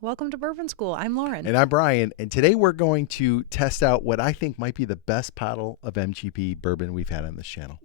Welcome to Bourbon School. I'm Lauren. And I'm Brian. And today we're going to test out what I think might be the best bottle of MGP bourbon we've had on this channel.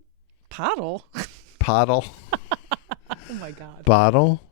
Pottle? Pottle. Oh my God. Bottle.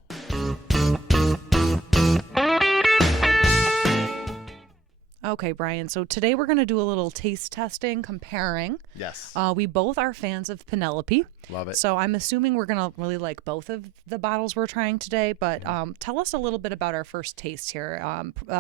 Okay, Brian. So today we're going to do a little taste testing, comparing. Yes. We both are fans of Penelope. Love it. So I'm assuming we're going to really like both of the bottles we're trying today. But tell us a little bit about our first taste here.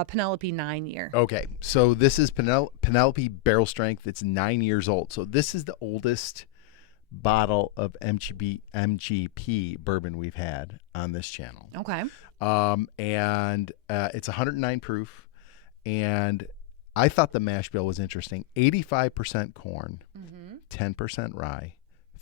Penelope 9-year. Okay. So this is Penelope Barrel Strength. It's 9 years old. So this is the oldest bottle of MGP bourbon we've had on this channel. Okay. And it's 109 proof. And I thought the mash bill was interesting. 85% corn, 10% rye,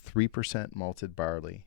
3% malted barley,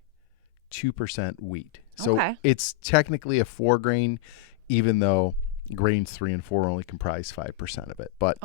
2% wheat. So it's technically a 4-grain, even though grains 3 and 4 only comprise 5% of it. But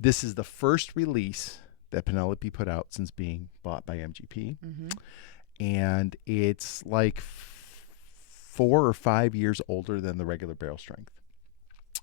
this is the first release that Penelope put out since being bought by MGP. And it's like 4 or 5 years older than the regular barrel strength.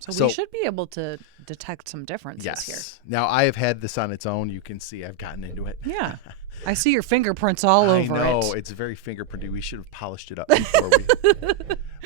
So we should be able to detect some differences here. Now, I have had this on its own. You can see I've gotten into it. Yeah. I see your fingerprints all over it. I know. It's very fingerprinty. We should have polished it up before we...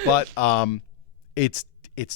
But it's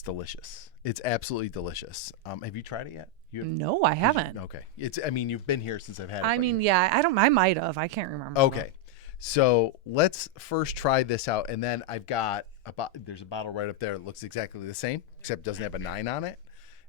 delicious. It's absolutely delicious. Have you tried it yet? No, I haven't. Okay. I mean, you've been here since I've had it. I mean, yeah, I might have. I can't remember. Okay. So let's first try this out, and then I've got there's a bottle right up there that looks exactly the same, except it doesn't have a 9 on it,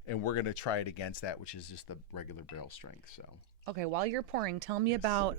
and we're gonna try it against that, which is just the regular barrel strength. So okay, while you're pouring, tell me about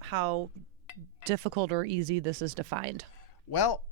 how difficult or easy this is to find. Well,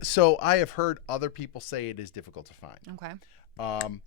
so I have heard other people say it is difficult to find. Okay.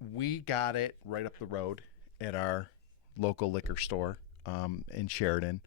We got it right up the road at our local liquor store in Sheridan.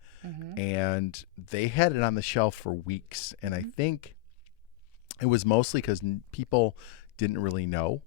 And they had it on the shelf for weeks. And I think it was mostly because people didn't really know.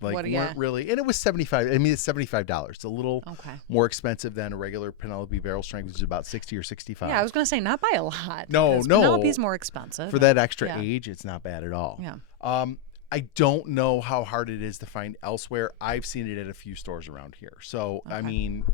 Weren't really. And it was $75. I mean, it's $75. It's a little more expensive than a regular Penelope Barrel Strength, which is about $60 or $65. Yeah, I was going to say not by a lot. No. Penelope's more expensive. For that extra age, it's not bad at all. Yeah. I don't know how hard it is to find elsewhere. I've seen it at a few stores around here. So, I mean,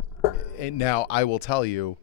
and now I will tell you,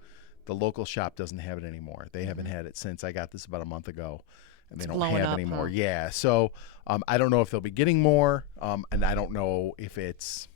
the local shop doesn't have it anymore. They haven't had it since I got this about a month ago, and they don't have it anymore. Huh? Yeah. So I don't know if they'll be getting more, and I don't know if it's,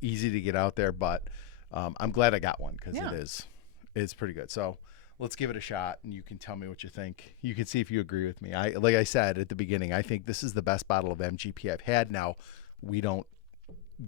easy to get out there, but I'm glad I got one because it's pretty good. So let's give it a shot, and you can tell me what you think. You can see if you agree with me. Like I said at the beginning, I think this is the best bottle of MGP I've had. Now, we don't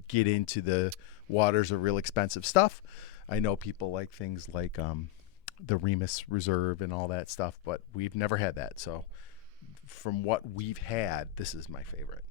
get into the waters of real expensive stuff. I know people like things like the Remus Reserve and all that stuff, but we've never had that. So from what we've had, this is my favorite.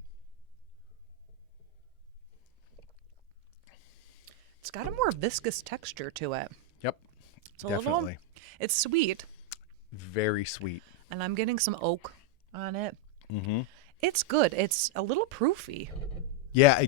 It's got a more viscous texture to it. Yep, it's definitely. It's sweet. Very sweet. And I'm getting some oak on it. It's good. It's a little proofy. Yeah,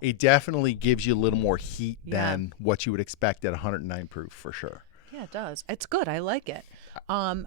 it definitely gives you a little more heat than what you would expect at 109 proof for sure. Yeah, it does. It's good. I like it. I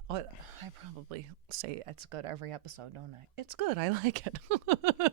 probably say it's good every episode, don't I? It's good. I like it.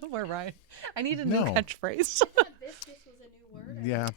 We're right. I need a new catchphrase. Viscous was a new word. Yeah,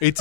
it's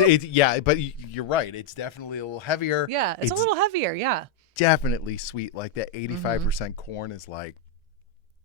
but you're right. It's definitely a little heavier. Yeah, it's a little heavier. Yeah, definitely sweet. Like that 85% corn is like,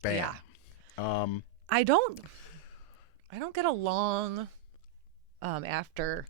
bam. Yeah. I don't get a long after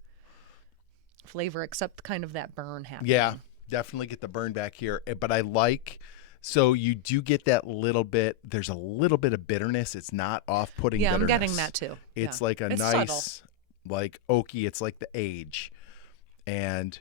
flavor except kind of that burn happening. Yeah, definitely get the burn back here. But I like, so you do get that little bit, there's a little bit of bitterness. It's not off-putting bitterness. I'm getting that too. It's like a nice, subtle. Like oaky, it's like the age. And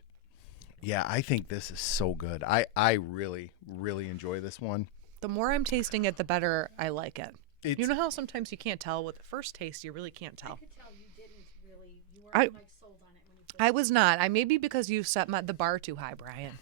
yeah, I think this is so good. I really, really enjoy this one. The more I'm tasting it, the better I like it. You know how sometimes you can't tell with the first taste, you really can't tell. I could tell you didn't really, you weren't like sold on it when you first I was not. Maybe because you set the bar too high, Brian.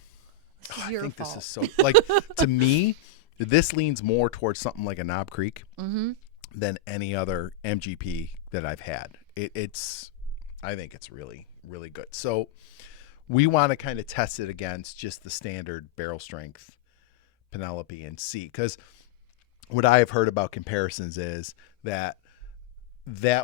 This is your fault. This is so, like, to me, this leans more towards something like a Knob Creek than any other MGP that I've had. I think it's really, really good. So we want to kind of test it against just the standard barrel strength Penelope and see, because what I have heard about comparisons is that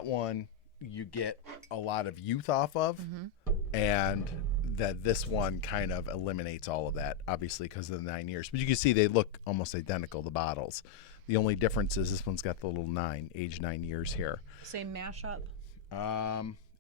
one you get a lot of youth off of, and that this one kind of eliminates all of that, obviously because of the 9 years. But you can see they look almost identical, the bottles. The only difference is this one's got the little age 9 years here. Same mashup.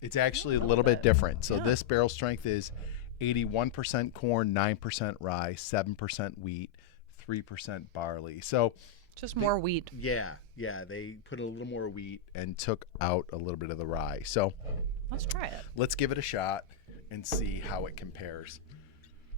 It's actually a little bit different. So this barrel strength is 81% corn, 9% rye, 7% wheat, 3% barley. So just more wheat. Yeah. They put a little more wheat and took out a little bit of the rye. So let's try it. Let's give it a shot and see how it compares.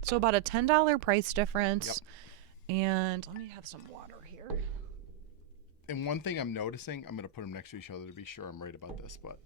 So about a $10 price difference. Yep. And let me have some water here. And one thing I'm noticing, I'm going to put them next to each other to be sure I'm right about this, but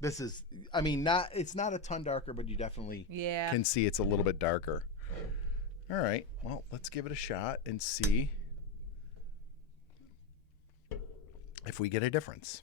this is, I mean, it's not a ton darker, but you definitely can see it's a little bit darker. All right, well, let's give it a shot and see if we get a difference.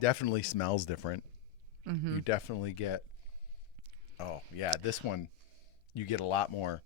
Definitely smells different. You definitely get, this one, you get a lot more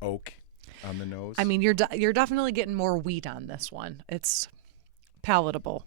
oak on the nose. I mean, you're definitely getting more wheat on this one. It's palatable.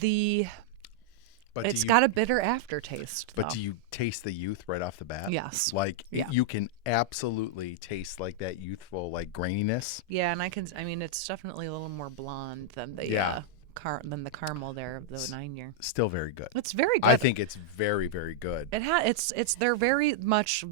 It's got a bitter aftertaste. But do you taste the youth right off the bat? Yes. You can absolutely taste like that youthful, like graininess. Yeah, and I mean, it's definitely a little more blonde than the the caramel there of the 9 year. Still very good. It's very good. I think it's very, very good. They're very much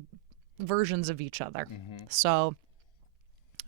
versions of each other. So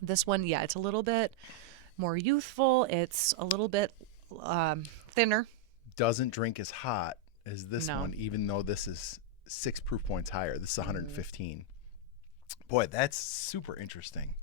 this one, it's a little bit more youthful. It's a little bit thinner. Doesn't drink as hot as this one, even though this is 6 proof points higher. This is 115. Boy, that's super interesting.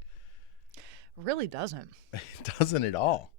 Really doesn't. It doesn't at all.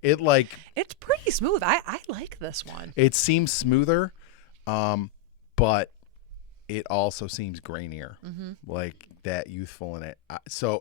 It's pretty smooth. I like this one. It seems smoother, but it also seems grainier, like that youthful in it.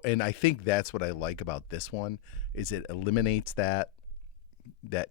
And I think that's what I like about this one is it eliminates that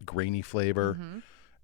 grainy flavor,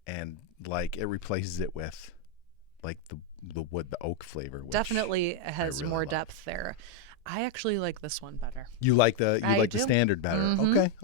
and it replaces it with the wood, the oak flavor. Which definitely has really more love. Depth there. I actually like this one better. You like the standard better.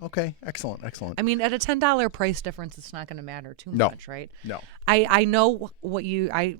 Okay. Excellent. I mean, at a $10 price difference, it's not going to matter too much, right? No. I know what I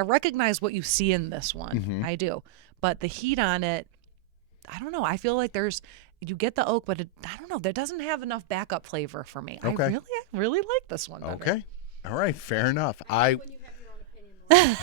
recognize what you see in this one. I do. But the heat on it, I don't know. I feel like you get the oak, but I don't know. That doesn't have enough backup flavor for me. Okay. I really like this one better. Okay. All right. Fair enough. When you have your own opinion.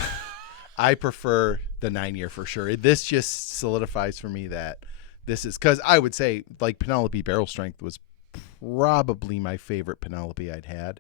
I prefer the 9 year for sure. This just solidifies for me that this is, because I would say Penelope Barrel Strength was probably my favorite Penelope I'd had.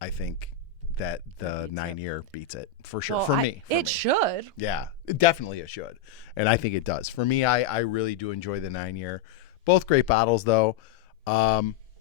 I think that the 9 year beats it for sure. Well, me. It should. Yeah, definitely it should. And I think it does. For me, I really do enjoy the 9 year. Both great bottles though.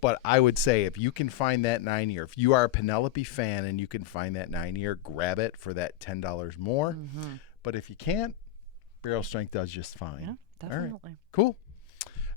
But I would say if you can find that 9 year, if you are a Penelope fan and you can find that 9 year, grab it for that $10 more. But if you can't, Barrel Strength does just fine. Yeah, definitely. All right. Cool.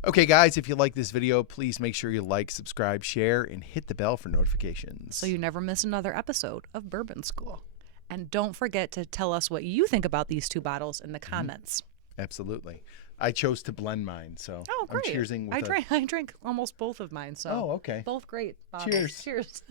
Okay, guys, if you like this video, please make sure you like, subscribe, share, and hit the bell for notifications. So you never miss another episode of Bourbon School. And don't forget to tell us what you think about these 2 bottles in the comments. Absolutely. I chose to blend mine, so great. I'm cheersing with I drank almost both of mine, so okay. Both great bottles. Cheers.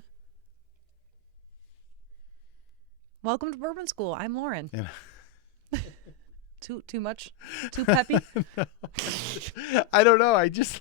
Welcome to Bourbon School. I'm Lauren. Too much? Too peppy? No. I don't know. I just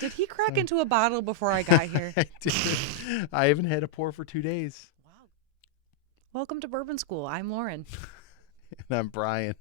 Did he crack into a bottle before I got here? I didn't. I haven't had a pour for 2 days. Wow. Welcome to Bourbon School. I'm Lauren. And I'm Brian.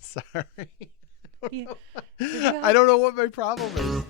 Sorry. Yeah. I don't know what my problem is.